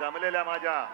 जमलेल्या माझ्या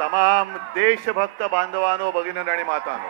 तमाम देशभक्त बांधवांनो, भगिनी आणि मातांनो,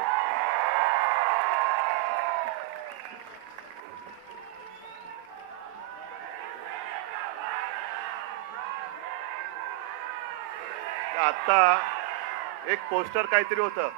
आता एक पोस्टर काहीतरी होतं.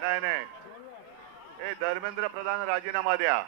नाही नाही, हे धर्मेंद्र प्रधान राजीनामा द्या.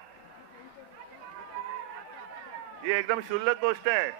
ही एकदम क्षुल्लक गोष्ट आहे.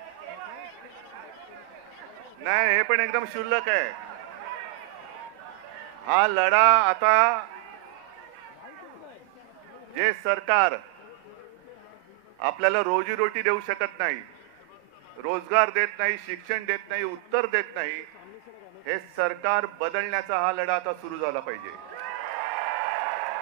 नाही, हे पण एकदम क्षुल्लक आहे. हा लढा आता जे सरकार आपल्याला रोजीरोटी देऊ शकत नाही, रोजगार देत नाही, शिक्षण देत नाही, उत्तर देत नाही, हे सरकार बदलण्याचा हा लढा आता सुरू झाला पाहिजे.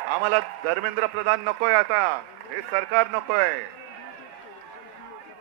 आम्हाला धर्मेंद्र प्रधान नकोय, आता हे सरकार नकोय.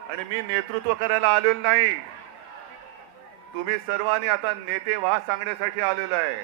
आणि मी नेतृत्व करायला आलेलो नाही, तुम्ही सर्वांनी आता नेते व्हा सांगण्यासाठी आलेलो आहे.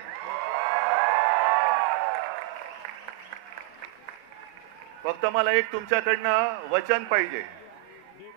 फक्त मला एक तुमच्याकडनं वचन पाहिजे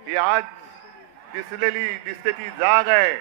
की आज दिसते ती जाग आहे,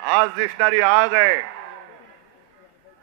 आज दिसणारी आग आहे,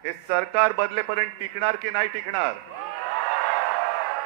हे सरकार बदलेपर्यंत टिकणार की नाही टिकणार.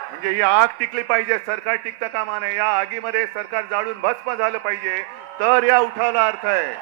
म्हणजे ही आग टिकली पाहिजे, सरकार टिकता कामा नये. या आगीमध्ये सरकार जाळून भस्म झालं पाहिजे, तर या उठावाला अर्थ आहे.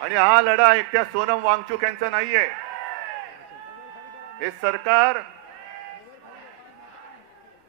आणि हा लढा एकट्या सोनम वांगचुक यांचा नाहीये. हे सरकार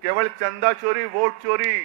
केवळ चंदा चोरी, वोट चोरी,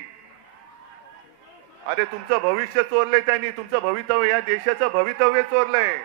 अरे तुमचं भविष्य चोरलंय त्यांनी, तुमचं भवितव्य, या देशाचं भवितव्य चोरलंय.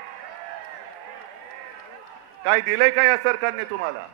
काय दिलंय का या सरकारने तुम्हाला?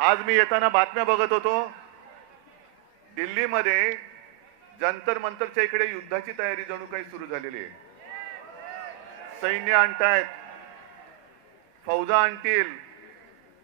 आज मी येताना बातम्या बघत होतो, दिल्लीमध्ये जंतर मंतरच्या इकडे युद्धाची तयारी जणू काही सुरू झालेली आहे. सैन्य आणतायत, फौजा आणतील,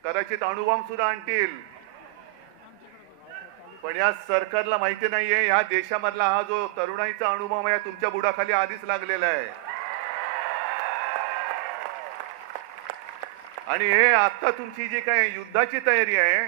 कदाचित अणुबॉम्ब सुद्धा आणतील. पण या सरकारला माहिती नाहीये, या देशामधला हा जो तरुणाईचा अणुबॉम्ब आहे तुमच्या बुडाखाली आधीच लागलेला आहे. आणि हे आता तुमची जी काय युद्धाची तयारी आहे,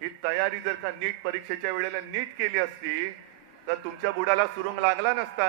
ही तयारी जर का नीट परीक्षेच्या वेळेला नीट केली असती तर तुमच्या बुडाला सुरुंग लागला नसता,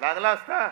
लागला असता.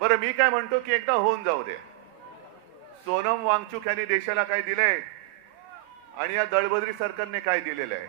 बरं, मी काय म्हणतो की एकदा होऊन जाऊ दे. सोनम वांगचुक यांनी देशाला काय दिलंय आणि या दळबद्री सरकारने काय दिलेलं आहे.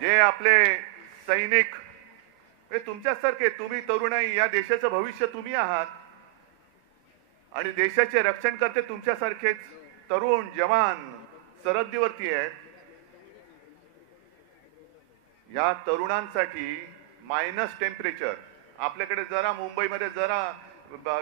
जे आपले सैनिक हे तुमच्यासारखे, तुम्ही तरुणाई, या देशाचं भविष्य तुम्ही आहात आणि देशाचे रक्षण करते तुमच्यासारखेच तरुण जवान सरहद्दीवरती आहेत. या तरुणांसाठी मायनस टेम्परेचर, आपल्याकडे जरा मुंबईमध्ये जरा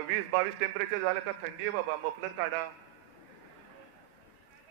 20-22 टेम्परेचर झालं का थंडी आहे बाबा, मफलर काढा.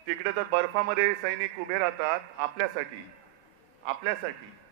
तिकडे तर बर्फामध्ये सैनिक उभे राहतात आपल्यासाठी,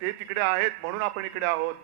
ते तिकडे आहेत म्हणून आपण इकडे आहोत.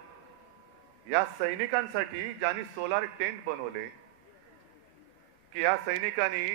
या सैनिकांसाठी ज्यांनी सोलार टेंट बनवले, की या सैनिकांनी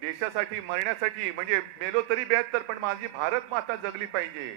देशासाठी मरण्यासाठी, म्हणजे मेलो तरी 72 पण माझी भारत माता जगली पाहिजे,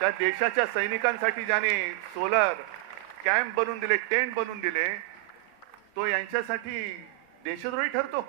त्या देशाच्या सैनिकांसाठी ज्याने सोलर कॅम्प बनवून दिले, टेंट बनवून दिले, तो यांच्यासाठी देशद्रोही ठरतो.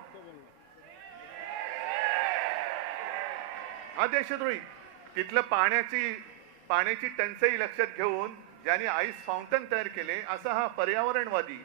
हा देशद्रोही. तिथलं पाण्याची टंचाई लक्षात घेऊन ज्यांनी आईस फाउंटन तयार केले, असा हा पर्यावरणवादी,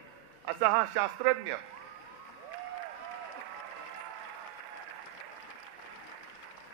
असा हा शास्त्रज्ञ,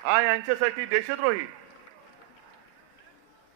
हा यांच्यासाठी देशद्रोही.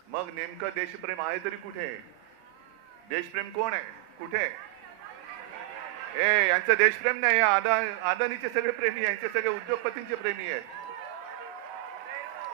मग नेमकं देशप्रेम आहे तरी कुठे? देशप्रेम कोण आहे, कुठे? यांचं देशप्रेम नाही, अदानीचे सगळे प्रेमी, यांचे सगळे उद्योगपतींचे प्रेमी आहेत.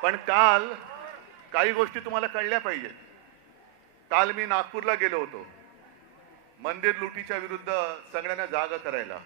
पण काल काही गोष्टी तुम्हाला कळल्या पाहिजे. काल मी नागपूरला गेलो होतो मंदिर लुटीच्या विरुद्ध सगळ्यांना जागा करायला.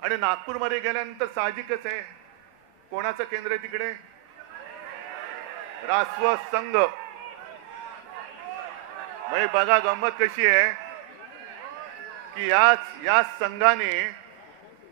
आणि नागपूरमध्ये गेल्यानंतर साहजिकच आहे, कोणाचं केंद्र आहे तिकडे? रासव संघ. म्हणजे बघा गंमत कशी आहे की या संघाने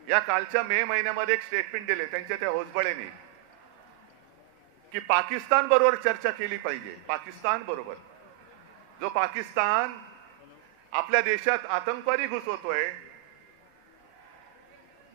या कालच्या मे महिन्यामध्ये एक स्टेटमेंट दिले त्यांच्या त्या होसबळेने, की पाकिस्तान बरोबर चर्चा केली पाहिजे. पाकिस्तान बरोबर, जो पाकिस्तान आपल्या देशात आतंकवादी घुसवतोय,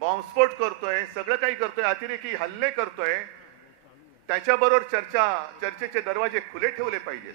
बॉम्बस्फोट करतोय, सगळं काही करतोय, अतिरेकी हल्ले करतोय, त्याच्याबरोबर चर्चेचे दरवाजे खुले ठेवले पाहिजे.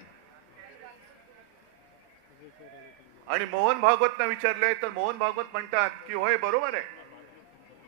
आणि मोहन भागवतना विचारले तर मोहन भागवत म्हणतात की होय बरोबर आहे,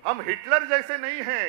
हम हिटलर जैसे नहीं है.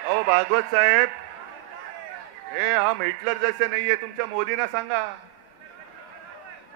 अहो भागवत साहेब, हे हम हिटलर जैसे नाहीये तुमच्या मोदींना सांगा.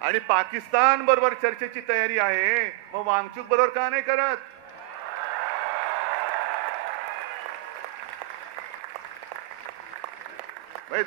आणि पाकिस्तान बरोबर चर्चेची तयारी आहे, मग वांगचूक बरोबर का नाही करत?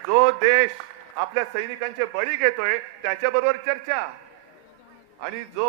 जो देश आपल्या सैनिकांचे बळी घेतोय त्याच्याबरोबर चर्चा, आणि जो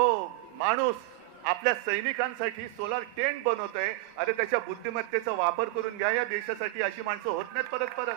माणूस आपल्या सैनिकांसाठी सोलार टेंट बनवतोय, अरे त्याच्या बुद्धिमत्तेचा वापर करून घ्या या देशासाठी. अशी माणसं होत नाहीत परत परत,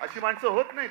अशी माणसं होत नाहीत.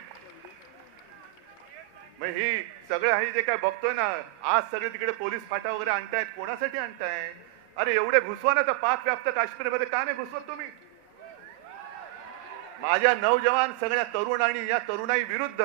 मग ही सगळं आहे जे काय बघतोय ना, आज सगळे तिकडे पोलीस फाटा वगैरे आणतायत, कोणासाठी आणताय? अरे एवढे घुसवा ना तर पाक व्याप्त काश्मीरमध्ये का नाही घुसवत तुम्ही? माझ्या नौजवान सगळ्या तरुण आणि या तरुणाई विरुद्ध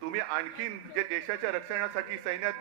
तुम्ही आणखीन जे देशाच्या रक्षणासाठी सैन्यात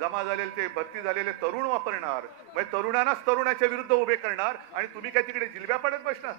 जमा झालेले ते भरती झालेले तरुण वापरणार, म्हणजे तरुणांनाच तरुणाच्या विरुद्ध उभे करणार, आणि तुम्ही काय तिकडे जिलब्या पडत बसणार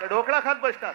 तर ढोकळा खात बसणार.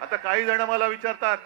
आता काही जण मला विचारतात,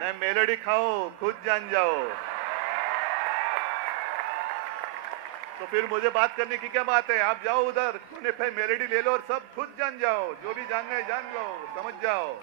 मैं मेलोडी खाओ खुद जान जाओ, तो फिर मुझे बात करने की क्या बात है? आप जाओ उधर, तूने फिर मेलोडी ले लो और सब खुद जान जाओ, जो भी जानना है जान लो, समझ जाओ.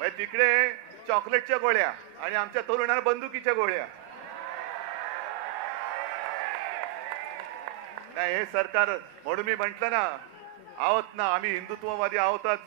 मैं तिकडे चॉकलेटच्या गोळ्या आणि आमच्या तरुणांना बंदुकीच्या गोळ्या. नाही, हे सरकार, म्हणून मी म्हंटल ना, आहोत ना आम्ही हिंदुत्ववादी आहोतच,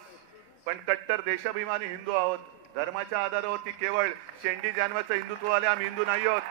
पण कट्टर देशाभिमानी हिंदू आहोत. धर्माच्या आधारावरती केवळ शेंडी जानवाचं हिंदुत्ववाले आम्ही हिंदू नाही आहोत,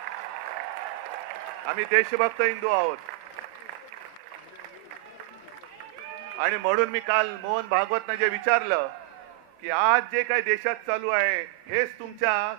आम्ही देशभक्त हिंदू आहोत. आणि म्हणून मी काल मोहन भागवतनं जे विचारलं की आज जे काही देशात चालू आहे हेच तुमच्या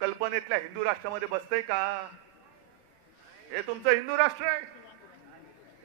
कल्पनेतल्या हिंदू राष्ट्रामध्ये बसतंय का? हे तुमचं हिंदू राष्ट्र आहे?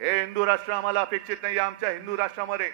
हे हिंदू राष्ट्र आम्हाला अपेक्षित नाही. आमच्या हिंदू राष्ट्रामध्ये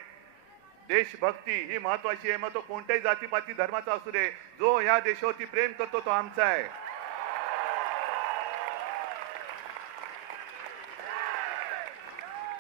देशभक्ती ही महत्वाची आहे, मग तो कोणत्याही जातीपाती धर्माचा असू दे. जो ह्या देशावरती प्रेम करतो तो आमचा आहे.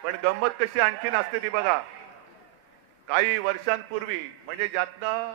पण गंमत कशी आणखीन असते ती बघा. काही वर्षांपूर्वी, म्हणजे ज्यातनं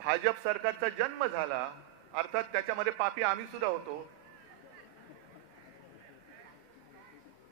भाजप सरकारचा जन्म झाला, अर्थात त्याच्यामध्ये पापी आम्ही सुद्धा होतो,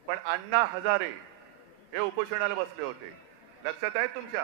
पण अण्णा हजारे हे उपोषणाला बसले होते. लक्षात आहे तुमच्या?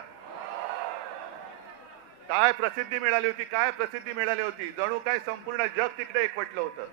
काय प्रसिद्धी मिळाली होती, काय प्रसिद्धी मिळाली होती. जणू काय संपूर्ण जग तिकडे एकवटलं होतं.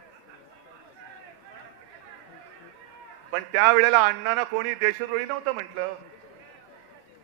पण त्यावेळेला अण्णांना कोणी देशद्रोही नव्हतं म्हटलं.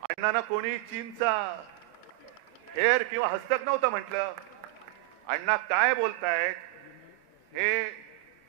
अण्णांना कोणी चीनचा हेर किंवा हस्तक नव्हतं म्हटलं. अण्णा काय बोलतायत हे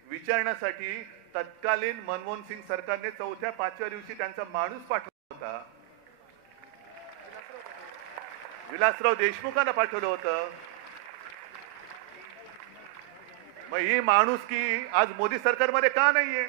विचारण्यासाठी तत्कालीन मनमोहन सिंग सरकारने 4-5व्या दिवशी त्यांचा माणूस पाठवला होता. विलासराव देशमुखांना पाठवलं होतं. मग ही माणुसकी आज मोदी सरकारमध्ये का नाहीये?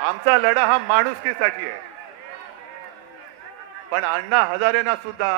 आमचा लढा हा माणुसकीसाठी आहे. पण अण्णा हजारेंना सुद्धा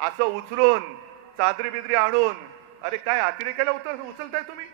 असं उचलून चादरी बिदरी आणून, अरे काय अतिरेकाला उचलताय तुम्ही?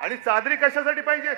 आणि चादरी कशासाठी पाहिजे?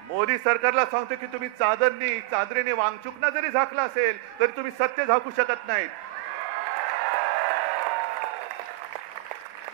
मोदी सरकारला सांगतो की तुम्ही चादरीने वांगचुकना जरी झाकला असेल तरी तुम्ही सत्य झाकू शकत नाहीत.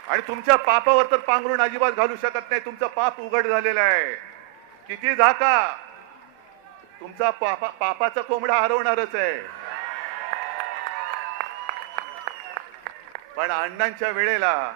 आणि तुमच्या पापावर तर पांघरून अजिबात घालू शकत नाही. तुमचं पाप उघड झालेलं आहे. किती झाका, तुमचा पापाचा कोंबडा हरवणारच आहे. पण अण्णांच्या वेळेला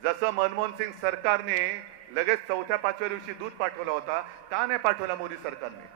जसं मनमोहन सिंग सरकारने लगेच 4-5व्या दिवशी दूध पाठवला होता, का नाही पाठवला मोदी सरकारने?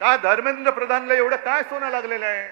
का धर्मेंद्र प्रधानला एवढं काय सोनं लागलेलं आहे?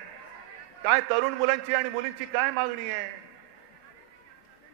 काय तरुण मुलांची आणि मुलींची काय मागणी आहे?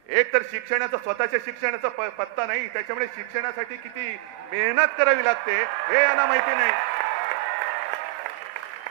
एक तर शिक्षणाचा, स्वतःच्या शिक्षणाचा पत्ता नाही, त्याच्यामुळे शिक्षणासाठी किती मेहनत करावी लागते हे यांना माहिती नाही.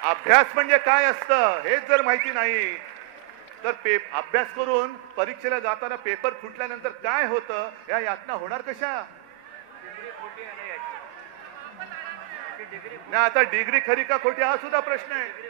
अभ्यास म्हणजे काय असतं हेच जर माहिती नाही तर अभ्यास करून परीक्षेला जाताना पेपर फुटल्यानंतर काय होतं या यातना होणार कशा? नाही, आता डिग्री खरी का खोटी हा सुद्धा प्रश्न आहे.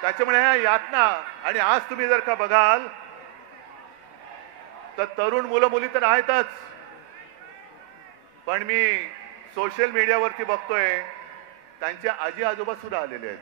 त्याच्यामुळे ह्या यातना, आणि आज तुम्ही जर का बघाल तर तरुण मुलं मुली तर आहेतच, पण मी सोशल मीडियावरती बघतोय त्यांचे आजी आजोबा सुद्धा आलेले आहेत,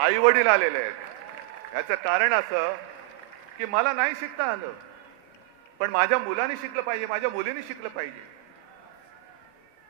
आई वडील आलेले आहेत. याचं कारण असं की मला नाही शिकता आलं, पण माझ्या मुलांनी शिकलं पाहिजे, माझ्या मुलीने शिकलं पाहिजे.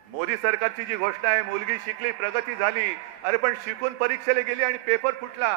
मोदी सरकारची जी घोषणा आहे, मुलगी शिकली प्रगती झाली, अरे पण शिकून परीक्षेला गेली आणि पेपर फुटला,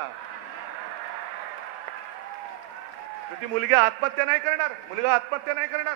तर ती मुलगी आत्महत्या नाही करणार, मुलगा आत्महत्या नाही करणार.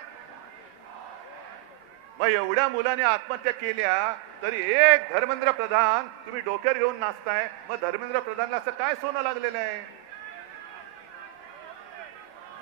मग एवढ्या मुलाने आत्महत्या केल्या तरी एक धर्मेंद्र प्रधान तुम्ही डोक्यावर घेऊन नाचताय. मग धर्मेंद्र प्रधानला असं काय सोनं लागलेलं आहे?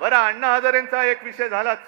बरं, अण्णा हजारेंचा एक विषय झालाच,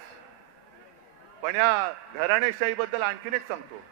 पण या घराणेशाहीबद्दल आणखीन एक सांगतो.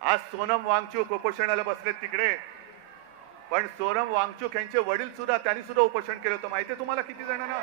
आज सोनम वांगचूक उपोषणाला बसलेत तिकडे, पण सोनम वांगचूक यांचे वडील सुद्धा, त्यांनी सुद्धा उपोषण केलं होतं. माहितीये तुम्हाला किती जणांना?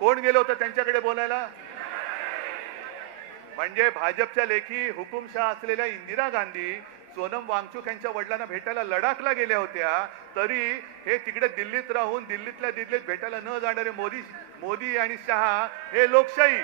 कोण गेलं होतं त्यांच्याकडे बोलायला? म्हणजे भाजपच्या लेखी हुकुमशाह असलेल्या इंदिरा गांधी सोनम वांगचूक यांच्या वडिलांना भेटायला लडाखला गेल्या होत्या, तरी हे तिकडे दिल्लीत राहून दिल्लीतल्या दिल्लीत भेटायला न जाणारे मोदी आणि शहा हे लोकशाही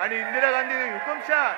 आणि इंदिरा गांधी हुकुमशाह.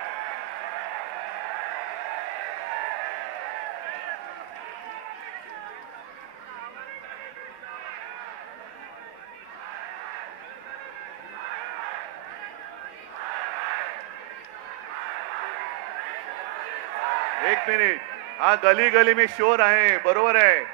एक मिनिट, हा गली गली में शोर आहे, बरोबर आहे,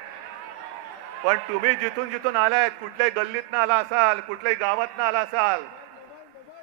पण तुम्ही जिथून जिथून आलायत, कुठल्याही गल्लीतनं आला असाल, कुठल्याही गावातनं आला असाल,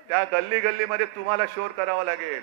त्या गल्ली गल्लीमध्ये तुम्हाला शोर करावा लागेल,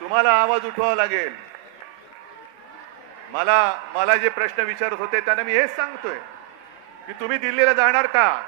तुम्हाला आवाज उठवावा लागेल. मला जे प्रश्न विचारत होते त्यांना मी हेच सांगतोय की तुम्ही दिल्लीला जाणार का?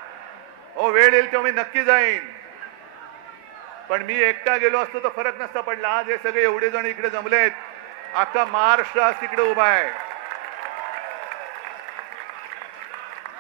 हो, वेळ येईल तेव्हा मी नक्की जाईन, पण मी एकटा गेलो असतो तर फरक नसता पडला. आज हे सगळे एवढे जण इकडे जमलेत, अख्खा महाराष्ट्र आज तिकडे उभा आहे,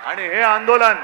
आणि हे आंदोलन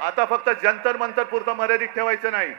आता फक्त जंतर मंतर पुरतं मर्यादित ठेवायचं नाही.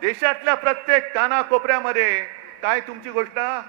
देशातल्या प्रत्येक कानाकोपऱ्यामध्ये काय तुमची घोषणा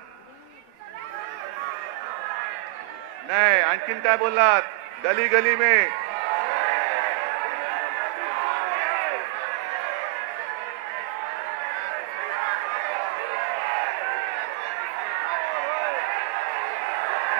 नाही, आणखीन काय बोललात? गली गली में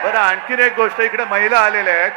बरं, आणखीन एक गोष्ट, इकडे महिला आलेल्या आहेत,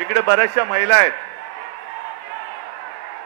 इकडे बऱ्याचशा महिला आहेत.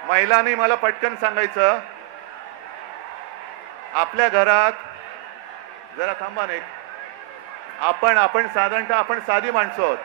महिलांनी मला पटकन सांगायचं, आपल्या घरात जरा थांबा नाही, आपण साधारणतः आपण साधी माणसं आहोत.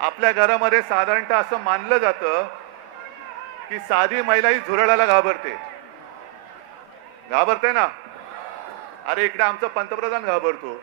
आपल्या घरामध्ये साधारणतः असं मानलं जातं की साधी महिला ही झुरळाला घाबरते ना. अरे इकडे आमचं पंतप्रधान घाबरतो,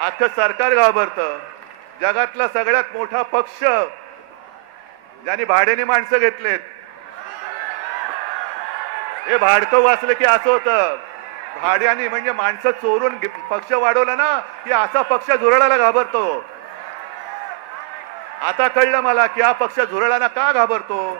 अख्खं सरकार घाबरतं. जगातला सगळ्यात मोठा पक्ष ज्यांनी भाड्याने माणसं घेतलेत, हे भाडकं वाचलं की असं होतं, भाड्याने म्हणजे माणसं चोरून पक्ष वाढवला ना की असा पक्ष झुरळाला घाबरतो. आता कळलं मला की हा पक्ष झुरळाला का घाबरतो.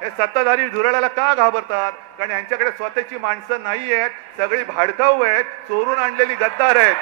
हे सत्ताधारी झुरळाला का घाबरतात? कारण यांच्याकडे स्वतःची माणसं नाही आहेत, सगळी भाडकाऊ आहेत, चोरून आणलेली गद्दार आहेत.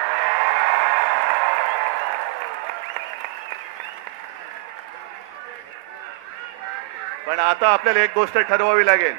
पण आता आपल्याला एक गोष्ट ठरवावी लागेल.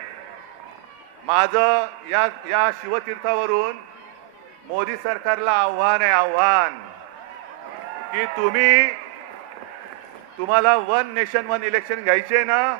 माझं या शिवतीर्थावरून मोदी सरकारला आव्हान की तुम्हाला वन नेशन वन इलेक्शन घ्यायचे ना,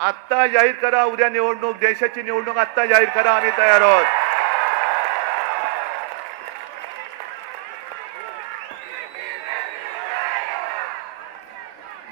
आत्ता जाहीर करा. उद्या निवडणूक, देशाची निवडणूक आत्ता जाहीर करा, आम्ही तयार आहोत.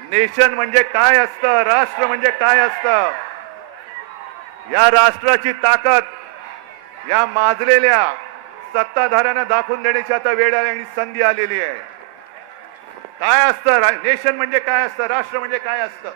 नेशन म्हणजे काय असतं, राष्ट्र म्हणजे काय असतं, या राष्ट्राची ताकद या माजलेल्या सत्ताधाऱ्यांना दाखवून देण्याची आता वेळ आली आणि संधी आलेली आहे. काय असतं नेशन म्हणजे काय असतं, राष्ट्र म्हणजे काय असतं.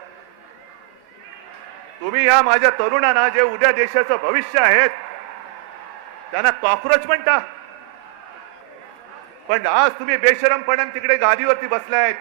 तुम्ही या माझ्या तरुणांना जे उद्या देशाचं भविष्य आहेत त्यांना कॉक्रोच म्हणता, पण आज तुम्ही बेशरमपणाने तिकडे गादीवरती बसलायत.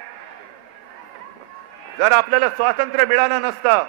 जर आपल्याला स्वातंत्र्य मिळालं नसतं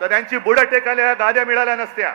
तर त्यांची बुडं टेकायला या गाद्या मिळाल्या नसत्या.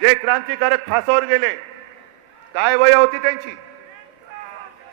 जे क्रांतिकारक फासावर गेले, काय वय होती त्यांची.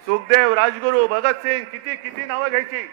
सुखदेव, राजगुरू, भगतसिंग, किती किती नावं घ्यायची.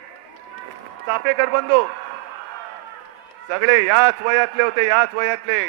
चापेकर बंधू सगळे याच वयातले होते, याच वयातले.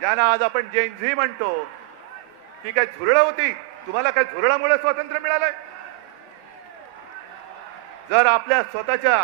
ज्यांना आज आपण जेन झी म्हणतो, ती काय झुरळं होती. तुम्हाला काय झुरळामुळे स्वातंत्र्य मिळालंय. जर आपल्या स्वतःच्या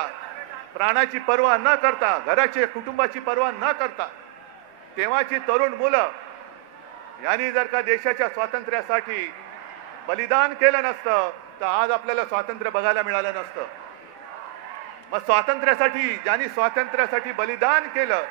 प्राणाची पर्वा न करता, घराची कुटुंबाची पर्वा न करता तेव्हाची तरुण मुलं यांनी जर का देशाच्या स्वातंत्र्यासाठी बलिदान केलं नसतं तर आज आपल्याला स्वातंत्र्य बघायला मिळालं नसतं. मग स्वातंत्र्यासाठी ज्यांनी स्वातंत्र्यासाठी बलिदान केलं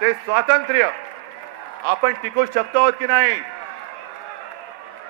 ते स्वातंत्र्य आपण टिकवू शकतो आहोत की नाही,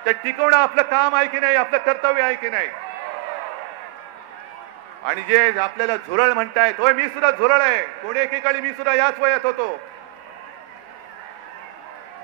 ते टिकवणं आपलं काम आहे की नाही, आपलं कर्तव्य आहे की नाही. आणि जे आपल्याला झुरळ म्हणतायत, होय मी सुद्धा झुरळ आहे. कोणी एकेकाळी मी सुद्धा याच वयात होतो.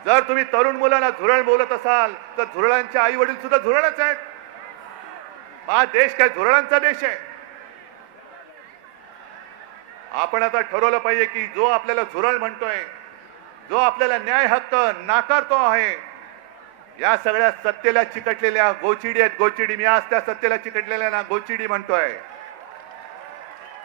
जर तुम्ही तरुण मुलांना झुरळ बोलत असाल तर झुरळांचे आई वडील सुद्धा झुरळच आहेत. हा देश काय झुरळांचा देश आहे. आपण आता ठरवलं पाहिजे की जो आपल्याला झुरळ म्हणतोय, जो आपल्याला न्याय हक्क नाकारतो आहे, या सगळ्या सत्तेला चिकटलेल्या गोचिडी आहेत. गोचिडी, मी आज त्या सत्तेला चिकटलेल्या ना गोचिडी म्हणतोय.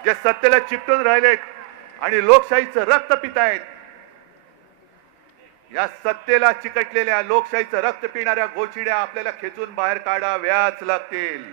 जे सत्तेला चिकटून राहिलेत आणि लोकशाहीचं रक्त पितायत, या सत्तेला चिकटलेल्या लोकशाहीचं रक्त पिणाऱ्या गोचिड्या आपल्याला खेचून बाहेर काढाव्याच लागतील.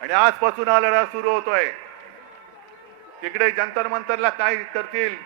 आणि आजपासून हा लढा सुरू होतोय. तिकडे जंतर मंतरला काय करतील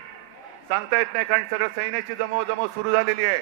सांगता येत नाही, कारण सगळं सैन्याची जमव सुरू झालेली आहे.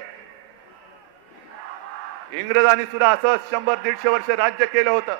इंग्रजांनी सुद्धा असं 100-150 वर्ष राज्य केलं होतं.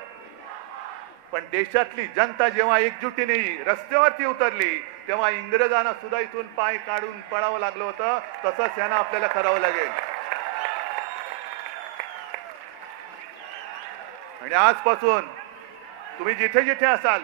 पण देशातली जनता जेव्हा एकजुटीने रस्त्यावरती उतरली तेव्हा इंग्रजांना सुद्धा इथून पाय काढून पळावं लागलं होतं. तसंच यांना आपल्याला करावं लागेल. आणि आजपासून तुम्ही जिथे जिथे असाल,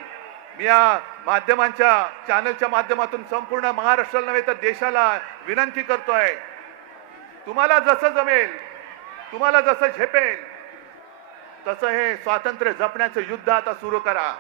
मी या माध्यमांच्या चॅनलच्या माध्यमातून संपूर्ण महाराष्ट्राला नव्हे तर देशाला विनंती करतोय, तुम्हाला जसं जमेल, तुम्हाला जसं झेपेल तसं हे स्वातंत्र्य जपण्याचं युद्ध आता सुरू करा.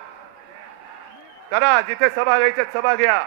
जिथे सभा घ्यायच्या सभा घ्या,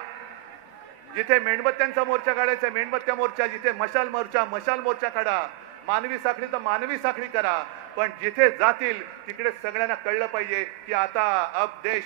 जिथे मेणबत्त्यांचा मोर्चा काढायचा मेणबत्त्या मोर्चा, जिथे मशाल मोर्चा काढा, मानवी साखळी तर मानवी साखळी करा. पण जिथे जातील तिकडे सगळ्यांना कळलं पाहिजे की आता अब देश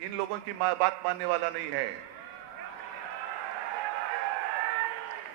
इन लोगों की बात मानने वाला नहीं है.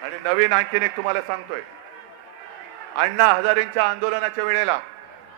आणि नवीन आणखीन एक तुम्हाला सांगतोय, अण्णा हजारेंच्या आंदोलनाच्या वेळेला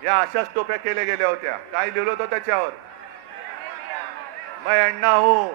या अशाच टोप्या केल्या गेल्या होत्या. काय लिहिलं होतं त्याच्यावर, मैं अण्णा हूं.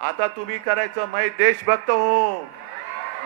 आता तुम्ही करायचं, मैं देशभक्त हूं.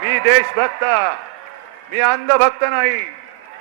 मी देशभक्त, मी अंधभक्त नाही.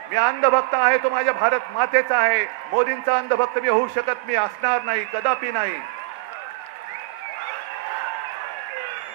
मी अंधभक्त आहे तो माझ्या भारत मातेचा आहे. मोदींचा अंधभक्त मी होऊ शकत, मी असणार नाही, कदापि नाही.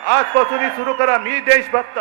आजपासून सुरू करा, मी देशभक्त.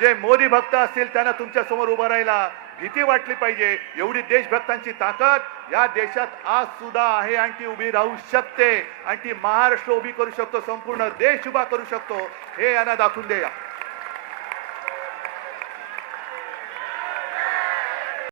जे मोदी भक्त असतील त्यांना तुमच्या समोर उभं राहायला भीती वाटली पाहिजे. एवढी देशभक्तांची ताकद या देशात आज सुद्धा आहे आणि ती उभी राहू शकते. आणि ती महाराष्ट्र उभी करू शकतो, संपूर्ण देश उभा करू शकतो, हे यांना दाखवून द्या.